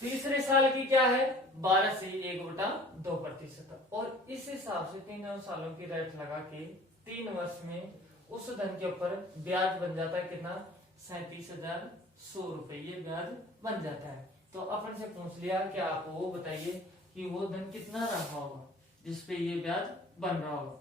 तीसरे साल की क्या है 12 से 1/2%। और इस हिसाब से 3 सालों की रेट लगा के 3 वर्ष में उस धन के ऊपर ब्याज बन जाता है कितना 37,100 रुपए ये ब्याज बन जाता है। तो अपन से पूछ लिया कि आप वो बताइए कि वो धन कितना रहा होगा जिसपे ये ब्याज बन रहा होगा,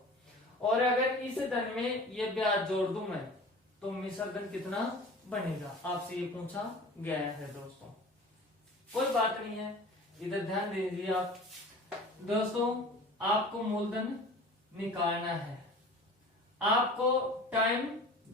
और अगर इस धन में ये ब्याज जोड़ दूं मैं तो मिश्र धन कितना बनेगा, आपसे ये पूछा गया है दोस्तों। कोई बात नहीं है, इधर ध्यान दीजिए आप दोस्तों। आपको मूलधन निकालना है, आपको टाइम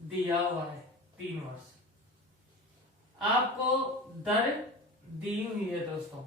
दिया हुआ है 3 वर्ष, आपको दर दी हुई है दोस्तों,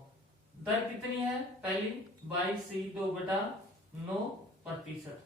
दर कितनी है? पहली 22/2/9%।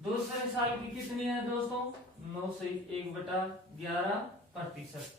दूसरे साल की कितनी है दोस्तों? 9/1/11%।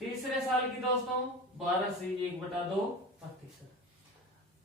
तीसरे साल की दोस्तों 12/1/2%।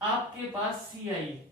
आपके पास सीआई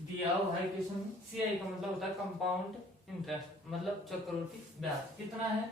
दिया हुआ है क्वेश्चन। सीआई का मतलब होता है कंपाउंड इंटरेस्ट, मतलब चक्रवृद्धि ब्याज। कितना है?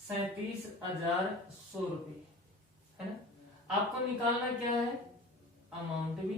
37,100 रुपये, है ना। आपको निकालना क्या है? अमाउंट भी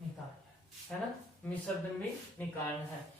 निकालना है ना, मिश्र धन भी निकालना है।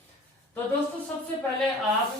तो दोस्तों सबसे पहले आप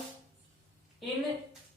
इन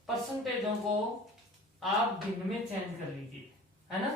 परसेंटेजों को आप भिन्न में चेंज कर लीजिए, है ना।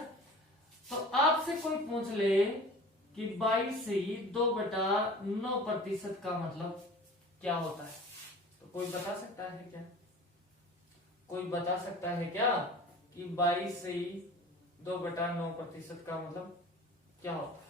तो आपसे कोई पूछ ले कि 22/2/9% का मतलब क्या होता है, तो कोई बता सकता है क्या? कोई बता सकता है क्या कि 22/2/9% का मतलब क्या होता है?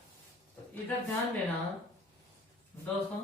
तो इधर ध्यान देना दोस्तों।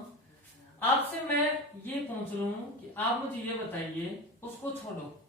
आपसे मैं ये पूछ लूं कि आप मुझे ये बताइए, उसको छोड़ो,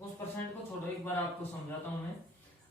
उस परसेंट को छोड़ो, एक बार आपको समझाता हूं मैं।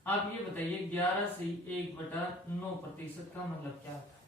आप ये बताइए 11/1/9% का मतलब क्या होता है?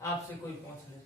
आपसे कोई पूछ ले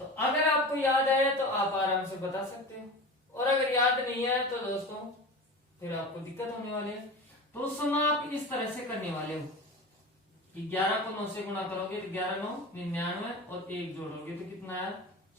तो अगर आपको याद आए तो आप आराम से बता सकते हो, और अगर याद नहीं है तो दोस्तों फिर आपको दिक्कत होने वाली है। तो उस समय आप इस तरह से करने वाले हो कि 11 को 9 से गुणा करोगे तो 11 9 99 और 1 जोड़ोगे तो कितना है?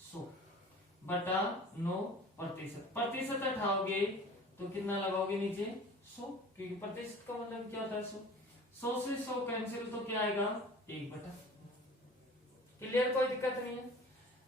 100/9%। प्रतिशत हटाओगे तो कितना लगाओगे नीचे? 100, क्योंकि प्रतिशत का मतलब क्या होता है? 100। 100 से 100 कैंसिल तो क्या आएगा? 1/। क्लियर, कोई दिक्कत नहीं है।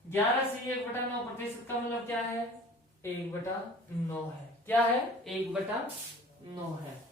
11 से 1/9% का मतलब क्या है? 1/9 है। क्या है? 1/9 है।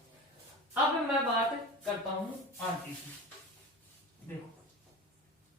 अब मैं बात करता हूं आगे की। देखो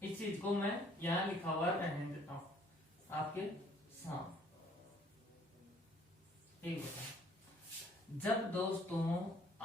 इस चीज को मैं यहां लिखा हुआ रहने देता हूं आपके सामने। जब दोस्तों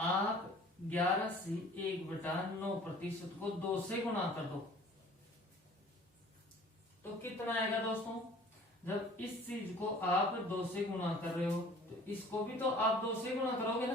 आप 11 से 1/9% को 2 से गुणा कर दो तो कितना आएगा दोस्तों? जब इस चीज को आप 2 से गुणा कर रहे हो तो इसको भी तो आप 2 से गुणा करोगे ना।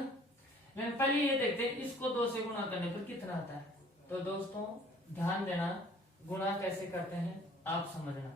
लेकिन पहले ये देखते हैं इसको 2 से गुणा करने पर कितना आता है। तो दोस्तों ध्यान देना, गुणा कैसे करते हैं आप समझना।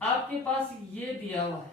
आपके पास ये दिया हुआ है,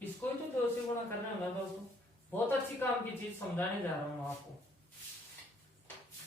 इसको ही तो 2 से गुणा करना है ना दोस्तों। बहुत अच्छी काम की चीज समझाने जा रहा हूं आपको।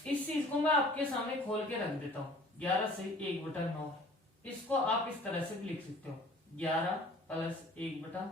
इस चीज को मैं आपके सामने खोल के रख देता हूं। 11 से 1/9 है, इसको आप इस तरह से भी लिख सकते हो 11 + 1/9।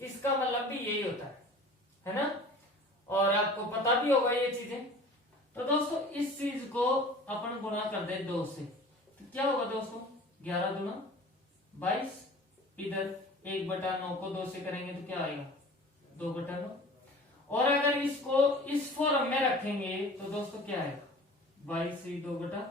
इसका मतलब भी यही होता है ना। और आपको पता भी होगा ये चीजें। तो दोस्तों इस चीज को अपन गुणा कर दे 2 से तो क्या होगा दोस्तों? 11 दूना 22। इधर 1/9 को 2 से करेंगे तो क्या आएगा? 2/9। और अगर इसको इस फॉर्म में रखेंगे तो दोस्तों क्या आएगा? 22 से 2/9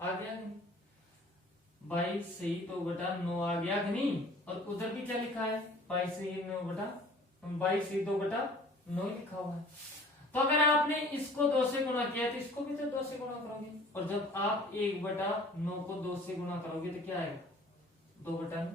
आ गया नहीं? 22 से 2/9 आ गया कि नहीं? और उधर भी क्या लिखा है? 22 से 2/9 लिखा हुआ है। तो अगर आपने इसको 2 से गुणा किया तो इसको भी तो 2 से गुणा करोगे, और जब आप 1/9 को 2 से गुणा करोगे तो क्या आएगा? 2/9।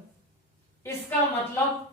इसका मतलब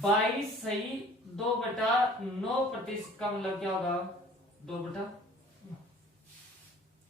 22 सही 2/9% का मतलब क्या होगा? 2/9।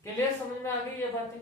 क्लियर, समझ में आ गई ये बातें?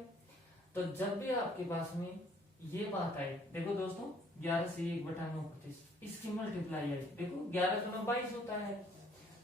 तो जब भी आपके पास में ये बात आई, देखो दोस्तों 11 से 1/9%, इसकी मल्टीप्लाई आई। देखो 11 दूना 22 होता है,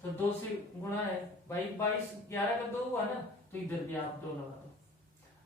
तो 2 से गुणा है 22, 11 का 2 हुआ ना, तो इधर भी आप 2 लगा दो।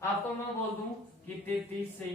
आपको मैं बोल दूं कि 33 से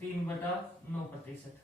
3/9%,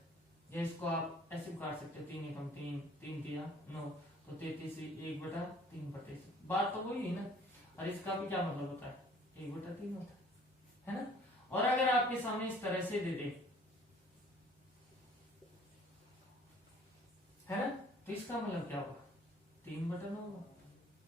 या इसको आप ऐसे काट सकते हो 3 एकम 3, 3 तिया 9, तो 33 से 1/3%। बात तो वही है ना। और इसका भी क्या मतलब होता है? 1/3 होता है ना। और अगर आपके सामने इस तरह से दे दे, है ना, तो इसका मतलब क्या होगा? 3/9 होगा,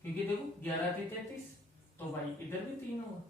क्योंकि देखो 11 × 33 तो भाई इधर भी 3 होगा,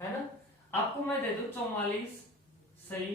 है ना। आपको मैं दे दूं 44 सही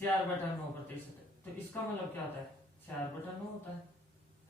4/9%, तो इसका मतलब क्या होता है? 4/9 होता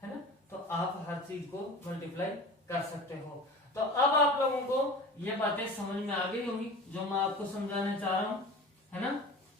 है ना। तो आप हर चीज को मल्टीप्लाई कर सकते हो। तो अब आप लोगों को ये बातें समझ में आ गई होंगी जो मैं आपको समझाना चाह रहा हूं, है ना।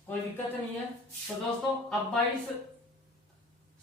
कोई दिक्कत नहीं है। तो दोस्तों अब 22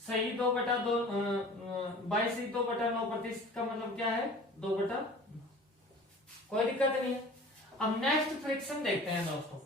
सही 2/2, 22/2/9% का मतलब क्या है 2/9। कोई दिक्कत नहीं है। अब नेक्स्ट फ्रैक्शन देखते हैं दोस्तों।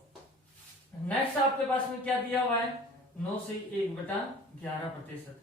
नेक्स्ट आपके पास में क्या दिया हुआ है 9 से 1/11%।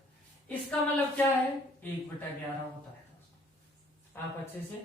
इसका मतलब क्या है 1/11 होता है दोस्तों। आप अच्छे से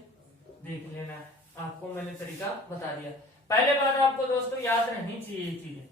देख लेना है, आपको मैंने तरीका बता दिया। पहले बात आपको दोस्तों याद रहनी चाहिए ये चीजें।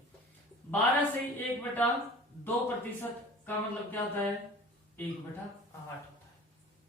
12 से 1/2% का मतलब क्या होता है 1/8 होता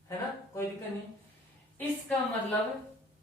है ना। कोई दिक्कत नहीं। इसका मतलब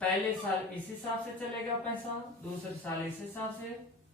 पहले साल इस हिसाब से चलेगा पैसा, दूसरे साल इस हिसाब से,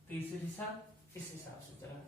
तीसरी साल इस हिसाब से चलेगा।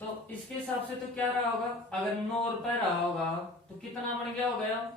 तो इसके हिसाब से तो क्या रहा होगा, अगर 9 रुपए रहा होगा तो कितना बन गया हो गया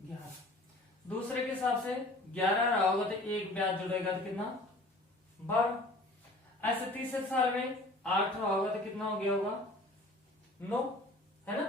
11। दूसरे के हिसाब से 11 रहा होगा तो एक ब्याज जुड़ेगा तो कितना 12। ऐसे तीसरे साल में 8 रहा होगा तो कितना हो गया होगा 9, है ना।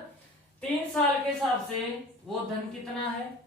3 साल के हिसाब से वो धन कितना है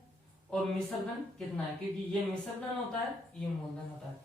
और मिश्र धन कितना है, क्योंकि ये मिश्र धन होता है, ये मूलधन होता है।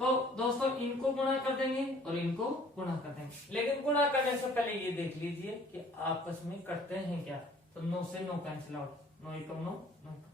तो दोस्तों इनको गुणा कर देंगे और इनको गुणा कर देंगे। लेकिन गुणा करने से पहले ये देख लीजिए कि आपस में करते हैं क्या। तो 9 से 9 कैंसिल आउट, 9 एकम 9, 9 एकम,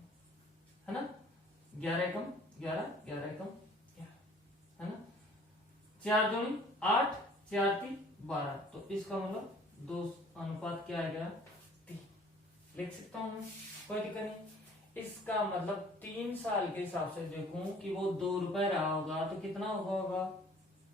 है ना। 11 एकम 11, 11 एकम 11, है ना। 4 दूनी 8, 4 3 12। तो इसका मतलब 2 अनुपात क्या आएगा 3। लिख सकता हूं मैं, कोई दिक्कत नहीं। इसका मतलब 3 साल के हिसाब से देखूं कि वो 2 रुपए रहा होगा तो कितना होगा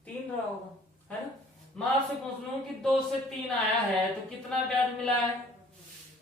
3 रहा होगा, है ना। मैं आपसे पूछ लूं कि 2 से 3 आया है तो कितना ब्याज मिला है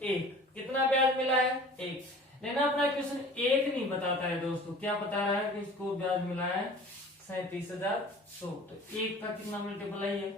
1। कितना ब्याज मिला है 1। लेकिन अपना क्वेश्चन 1 नहीं बताता है दोस्तों, क्या बता रहा है कि इसको ब्याज मिला है 37,100। तो 1 का कितना मल्टीप्लाई है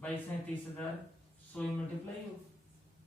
भाई 37,100 मल्टीप्लाई हो।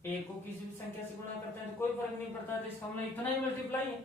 एक को किसी भी संख्या से गुणा करते हैं तो कोई फर्क नहीं पड़ता, तो इसका मतलब इतना ही मल्टीप्लाई है।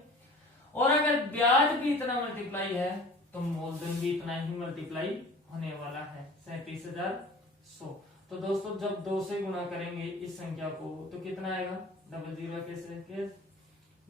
और अगर ब्याज भी इतना मल्टीप्लाई है तो मूलधन भी इतना ही मल्टीप्लाई होने वाला है 37,100। तो दोस्तों जब 2 से गुणा करेंगे इस संख्या को तो कितना आएगा, डबल जीरो कैसे के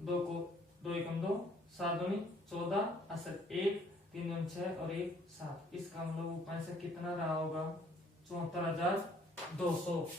2 को 2 एकम 2, 7 दूनी 14, असर 1, 3 दूनी 6 और 1 7। इसका मतलब ऊपर से कितना रहा होगा 74,200।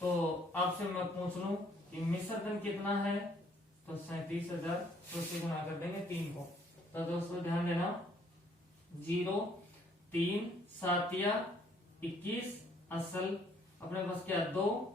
तो आपसे मैं पूछ लूं कि मिश्र धन कितना है, तो 37,100 से गुणा कर देंगे 3 को। तो दोस्तों ध्यान देना 0 3 7 या 21, असल अपने पास क्या 2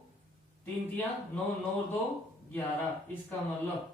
3 दिया 9, 9 2 11। इसका मतलब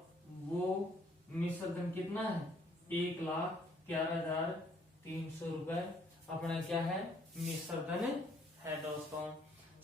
वो मिश्र धन कितना है 1,11,300 रुपए अपना क्या है मिश्र धन है। दोस्तों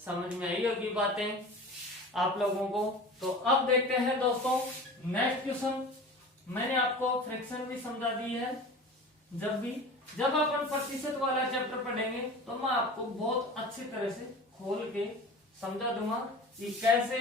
समझ में आई होगी बातें आप लोगों को। तो अब देखते हैं दोस्तों नेक्स्ट क्वेश्चन। मैंने आपको फ्रैक्शन भी समझा दी है। जब अपन प्रतिशत वाला चैप्टर पढ़ेंगे तो मैं आपको बहुत अच्छी तरह से खोल के समझा दूंगा कि कैसे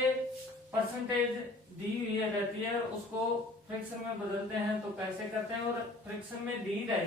परसेंटेज दी हुई रहती है उसको फ्रैक्शन में बदलते हैं तो कैसे करते हैं, और फ्रैक्शन में दी रहे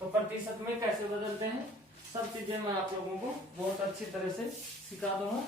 तो प्रतिशत में कैसे बदलते हैं। सब चीजें मैं आप लोगों को बहुत अच्छी तरह से सिखा दूंगा।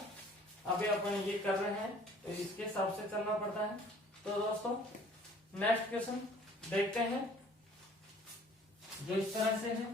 अभी अपन ये कर रहे हैं तो इसके हिसाब से चलना पड़ता है। तो दोस्तों नेक्स्ट क्वेश्चन देखते हैं जो इस तरह से है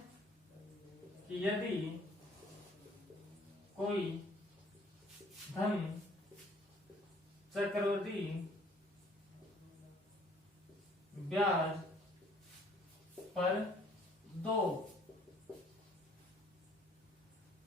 कि यदि कोई धन चक्रवृद्धि ब्याज पर 2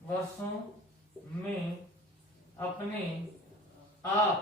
वर्षों में अपने आप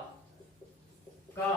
का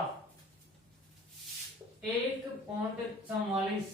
1.44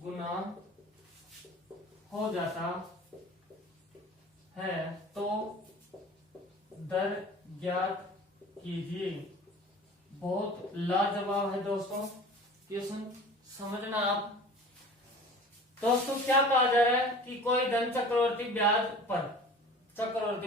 गुना हो जाता है तो दर ज्ञात कीजिए। बहुत लाजवाब है दोस्तों क्वेश्चन, समझना आप। दोस्तों क्या कहा जा रहा है कि कोई धन चक्रवर्ती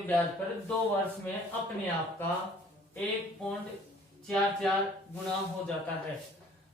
ब्याज पर 2 वर्ष में अपने आप का 1.44 गुना हो जाता है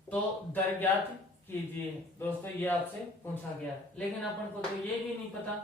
तो दर ज्ञात कीजिए। दोस्तों ये आपसे पूछा गया है, लेकिन अपन को तो ये भी नहीं पता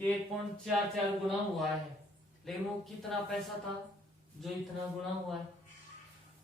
कि 1.44 गुना हुआ है, लेकिन वो कितना पैसा था जो इतना गुना हुआ है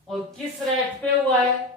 और किस रेट पे हुआ है।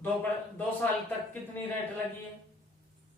2 साल तक कितनी रेट लगी है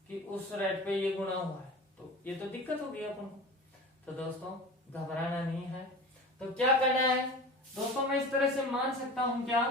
कि उस रेट पे ये गुना हुआ है, तो ये तो दिक्कत होगी अपन को। तो दोस्तों घबराना नहीं है। तो क्या करना है, दोस्तों मैं इस तरह से मान सकता हूं क्या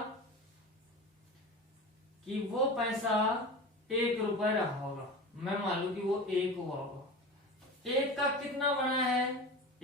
कि वो पैसा 1 रुपए रहा होगा, मैं मान लू कि वो 1 हुआ होगा। 1 का कितना बना है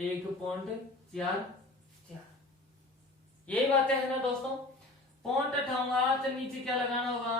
1.44। यही बातें है ना दोस्तों। पॉइंट उठाऊंगा तो नीचे क्या लगाना होगा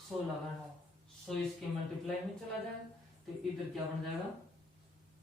100 लगाना होगा। 100 इसके मल्टीप्लाई में चला जाएगा तो इधर क्या बन जाएगा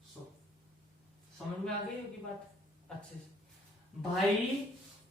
100। समझ में आ गई होगी बात अच्छे से। भाई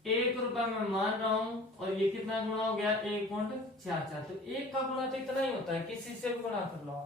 1 रुपए में मान रहा हूं और ये कितना गुणा हो गया 1.44। तो 1 का गुणा तो इतना ही होता है, किसी से भी गुणा कर लो।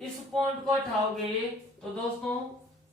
इस पॉइंट को उठाओगे तो दोस्तों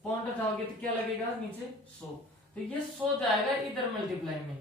पॉइंट उठाओगे तो क्या लगेगा नीचे 100। तो ये 100 जाएगा इधर मल्टीप्लाई में,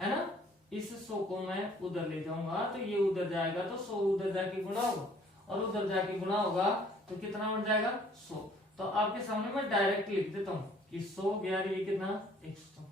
है ना। इस 100 को मैं उधर ले जाऊंगा तो ये उधर जाएगा तो 100 उधर जाके गुणा होगा और उधर जाके गुणा होगा तो कितना बन जाएगा 100। तो आपके सामने मैं डायरेक्ट लिख देता हूं कि 100 गया ये कितना 144।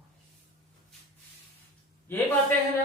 यही बातें है ना।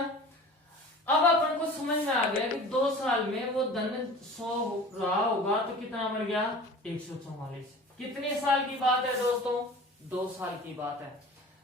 अब अपन को समझ में आ गया कि 2 साल में वो धन 100 रहा होगा तो कितना बन गया 144। कितने साल की बात है दोस्तों 2 साल की बात है।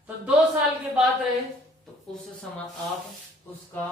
तो 2 साल की बात रहे तो उस समय आप उसका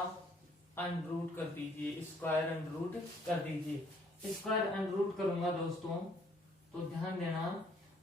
अंडरूट कर दीजिए, स्क्वायर अंडरूट कर दीजिए। स्क्वायर अंडरूट करूंगा दोस्तों तो ध्यान देना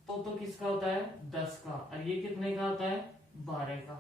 तो किसका होता है 10 का और ये कितने का होता है 12 का।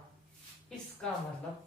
इसका मतलब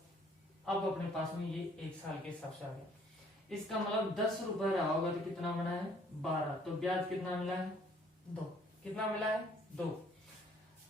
अब अपने पास में ये 1 साल के हिसाब से आ गया। इसका मतलब 10 रुपए रहा होगा तो कितना बना है 12। तो ब्याज कितना मिला है 2। कितना मिला है 2।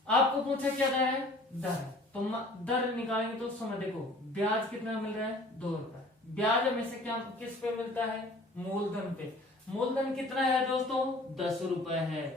आपको पूछा क्या दर है दर, तो दर निकालेंगे तो समय देखो ब्याज कितना मिल रहा है 2 रुपए। ब्याज में से क्या किस पे मिलता है मूलधन पे। मूलधन कितना है दोस्तों 10 रुपए है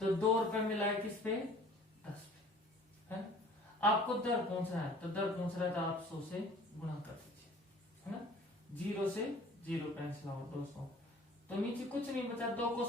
तो 2 रुपए मिला है किस पे 10 पे, है। आपको दर पूछ रहा है तो दर पूछ रहा है तो आप 100 से गुणा कर दीजिए, है ना। 0 से 0 कैंसिल आउट दोस्तों। तो नीचे कुछ नहीं बचा, 2 को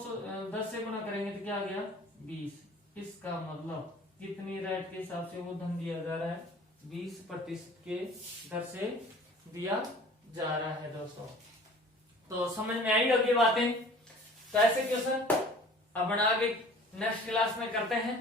10 से गुणा करेंगे तो क्या आ गया 20। इसका मतलब कितनी रेट के हिसाब से वो धन दिया जा रहा है 20% के दर से दिया जा रहा है दोस्तों। तो समझ में आई होगी बातें। तो ऐसे क्वेश्चन अपन आगे नेक्स्ट क्लास में करते हैं।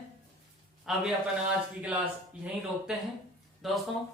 अभी अपन आज की क्लास यहीं रोकते हैं दोस्तों।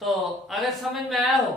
तो अगर समझ में आया हो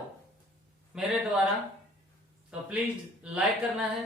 मेरे द्वारा तो प्लीज लाइक करना है,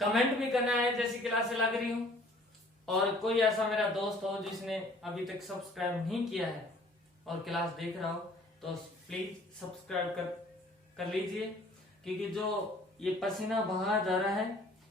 कमेंट भी करना है जैसी क्लासें लग रही हूं। और कोई ऐसा मेरा दोस्त हो जिसने अभी तक सब्सक्राइब नहीं किया है और क्लास देख रहा हो तो प्लीज सब्सक्राइब कर लीजिए, क्योंकि जो ये पसीना बहा जा रहा है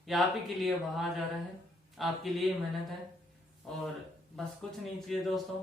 ये आप ही के लिए बहा जा रहा है, आपके लिए मेहनत है। और बस कुछ नहीं चाहिए दोस्तों,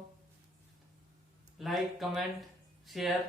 लाइक कमेंट शेयर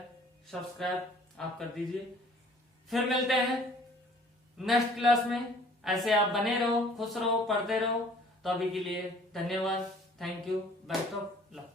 सब्सक्राइब आप कर दीजिए। फिर मिलते हैं नेक्स्ट क्लास में। ऐसे आप बने रहो, खुश रहो, पढ़ते रहो। तो अभी के लिए धन्यवाद, thank you, best of luck.